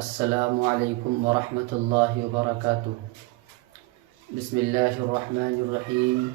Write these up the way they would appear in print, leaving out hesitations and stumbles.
السلام علیکم ورحمۃ اللہ وبرکاتہ۔ بسم اللہ الرحمن الرحیم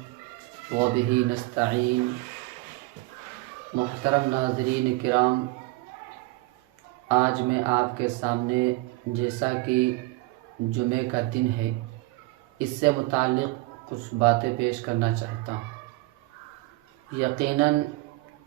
وبہ نستعین۔ محترم ناظرین کرام، آج میں آپ کے سامنے جیسا کہ جمعہ کا دن ہے، اس سے متعلق کچھ باتیں پیش کرنا چاہتا ہوں۔ یقیناً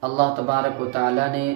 اللہ تبارک و تعالیٰ نے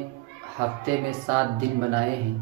ہفتے میں 7 دن بنائے ہیں۔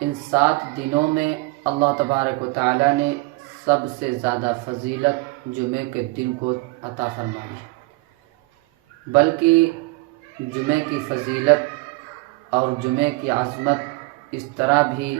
ان 7 دنوں میں اللہ تبارک و تعالیٰ نے سب سے زیادہ فضیلت جمعہ کے دن کو عطا فرمائی ہے، بلکہ جمعہ کی فضیلت اور جمعہ کی عظمت اس طرح بھی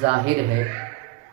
ظاہر ہے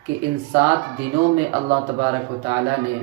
کہ ان 7 دنوں میں اللہ تبارک و تعالیٰ نے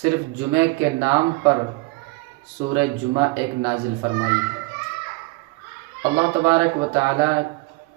صرف جمعہ کے نام پر سورہ جمعہ ایک نازل فرمائی ہے۔ اللہ تبارک و تعالیٰ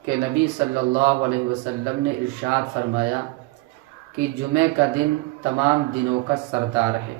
کہ نبی صلی اللہ علیہ وسلم نے ارشاد فرمایا کہ جمعہ کا دن تمام دنوں کا سردار ہے۔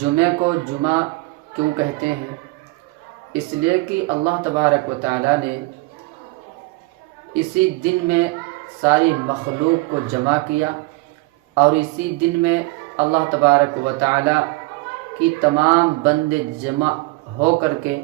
جمعہ کو جمعہ کیوں کہتے ہیں؟ اس لیے کہ اللہ تبارک و تعالیٰ نے اسی دن میں ساری مخلوق کو جمع کیا، اور اسی دن میں اللہ تبارک و تعالیٰ کی تمام بندے جمع ہو کر کے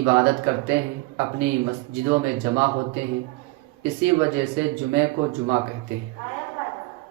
عبادت کرتے ہیں، اپنی مسجدوں میں جمع ہوتے ہیں۔ اسی وجہ سے جمعہ کو جمعہ کہتے ہیں،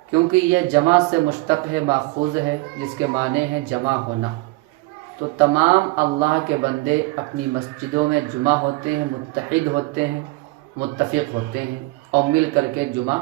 کیونکہ یہ جمع سے مشتق ہے، ماخوذ ہے، جس کے معنی ہے جمع ہونا۔ تو تمام اللہ کے بندے اپنی مسجدوں میں جمع ہوتے ہیں، متحد ہوتے ہیں، متفق ہوتے ہیں اور مل کر کے جمعہ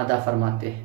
ادا فرماتے ہیں۔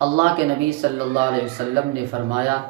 اللہ کے نبی صلی اللہ علیہ وسلم نے فرمایا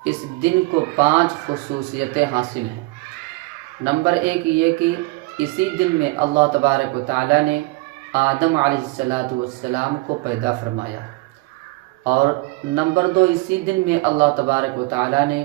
اس دن کو 5 خصوصیتیں حاصل ہیں۔ نمبر 1 یہ کہ اسی دن میں اللہ تبارک و تعالیٰ نے آدم علیہ السلام کو پیدا فرمایا، اور نمبر 2 اسی دن میں اللہ تبارک و تعالیٰ نے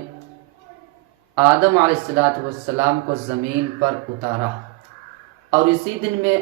آدم علیہ السلام کو زمین پر اتارا، اور اسی دن میں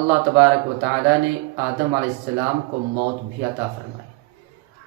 اللہ تبارک و تعالیٰ نے آدم علیہ السلام کو موت بھی عطا فرمائی،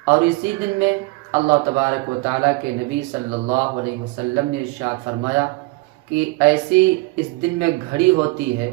اور اسی دن میں اللہ تبارک و تعالیٰ کے نبی صلی اللہ علیہ وسلم نے ارشاد فرمایا کہ ایسی اس دن میں گھڑی ہوتی ہے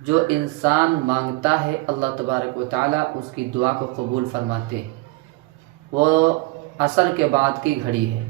جو انسان مانگتا ہے اللہ تبارک و تعالیٰ اس کی دعا کو قبول فرماتے ہیں۔ وہ عصر کے بعد کی گھڑی ہے،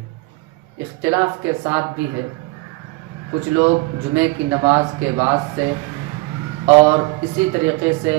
اختلاف کے ساتھ بھی ہے۔ کچھ لوگ جمعہ کی نماز کے بعد سے اور اسی طریقے سے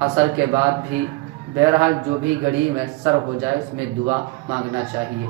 عصر کے بعد بھی، بہرحال جو بھی گھڑی میسر ہو جائے اس میں دعا مانگنا چاہیے۔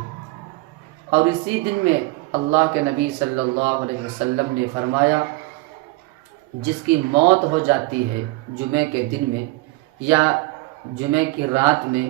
اور اسی دن میں اللہ کے نبی صلی اللہ علیہ وسلم نے فرمایا جس کی موت ہو جاتی ہے جمعہ کے دن میں یا جمعہ کی رات میں،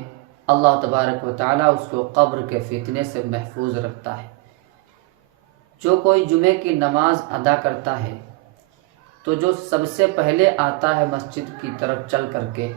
اللہ تبارک و تعالیٰ اس کو قبر کے فتنے سے محفوظ رکھتا ہے۔ جو کوئی جمعہ کی نماز ادا کرتا ہے تو جو سب سے پہلے آتا ہے مسجد کی طرف چل کر کے،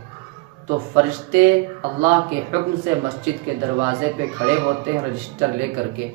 تو فرشتے اللہ کے حکم سے مسجد کے دروازے پہ کھڑے ہوتے ہیں رجسٹر لے کر کے،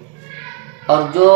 اور جو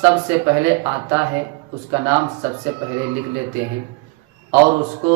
سب سے پہلے آتا ہے اس کا نام سب سے پہلے لکھ لیتے ہیں، اور اس کو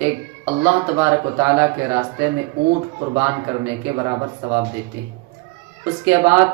ایک اللہ تبارک و تعالیٰ کے راستے میں اونٹ قربان کرنے کے برابر ثواب دیتے ہیں۔ اس کے بعد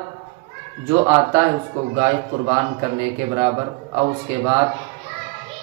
جو آتا ہے اس کو گائے قربان کرنے کے برابر، اور اس کے بعد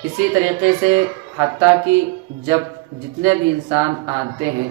اسی طریقے سے حتیٰ کہ جب جتنے بھی انسان آتے ہیں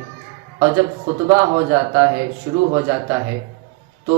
اور جب خطبہ ہو جاتا ہے، شروع ہو جاتا ہے، تو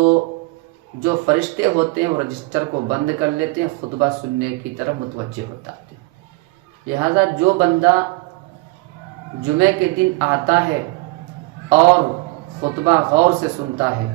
جو فرشتے ہوتے ہیں وہ رجسٹر کو بند کر لیتے ہیں، خطبہ سننے کی طرف متوجہ ہوتا ہے۔ لہذا جو بندہ جمعہ کے دن آتا ہے اور خطبہ غور سے سنتا ہے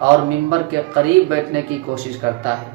اور ممبر کے قریب بیٹھنے کی کوشش کرتا ہے،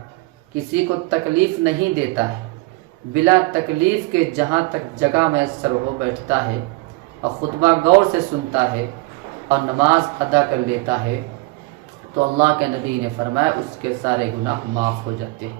کسی کو تکلیف نہیں دیتا ہے، بلا تکلیف کے جہاں تک جگہ میسر ہو بیٹھتا ہے اور خطبہ غور سے سنتا ہے اور نماز ادا کر لیتا ہے، تو اللہ کے نبی نے فرمایا اس کے سارے گناہ معاف ہو جاتے ہیں۔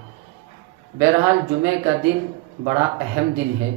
بہرحال جمعہ کا دن بڑا اہم دن ہے۔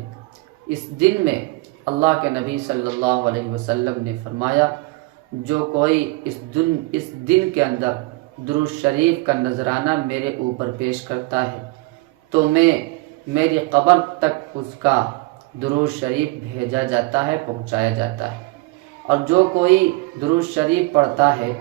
اس دن میں اللہ کے نبی صلی اللہ علیہ وسلم نے فرمایا جو کوئی اس دن کے اندر درود شریف کا نذرانہ میرے اوپر پیش کرتا ہے تو میری قبر تک اس کا درود شریف بھیجا جاتا ہے، پہنچایا جاتا ہے۔ اور جو کوئی درود شریف پڑھتا ہے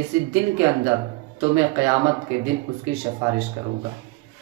اس دن کے اندر تو میں قیامت کے دن اس کی سفارش کروں گا۔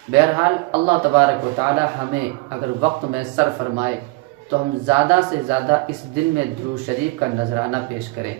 بہرحال اللہ تبارک و تعالی ہمیں اگر وقت میسر فرمائے تو ہم زیادہ سے زیادہ اس دن میں درود شریف کا نذرانہ پیش کریں۔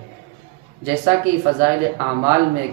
جیسا کہ فضائل اعمال میں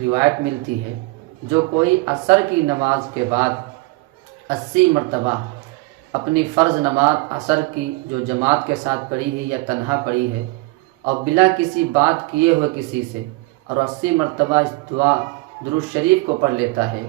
روایت ملتی ہے، جو کوئی عصر کی نماز کے بعد 80 مرتبہ اپنی فرض نماز عصر کی جو جماعت کے ساتھ پڑھی ہے یا تنہا پڑھی ہے اور بلا کسی بات کیے ہوئے کسی سے، اور 80 مرتبہ اس دعا درود شریف کو پڑھ لیتا ہے،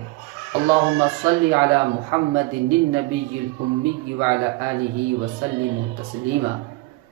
اللہم صلی علی محمد النبی الامی وعلی آلہ وسلم تسلیما،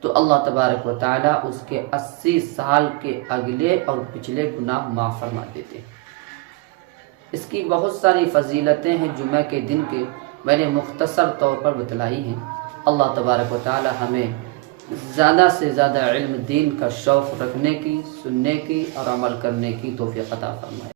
تو اللہ تبارک و تعالیٰ اس کے 80 سال کے اگلے اور پچھلے گناہ معاف فرما دیتے ہیں۔ اس کی بہت ساری فضیلتیں ہیں جمعہ کے دن کے میں نے مختصر طور پر بتلائی ہیں۔ اللہ تبارک و تعالی ہمیں زیادہ سے زیادہ علم دین کا شوق رکھنے کی، سننے کی اور عمل کرنے کی توفیق عطا فرمائے۔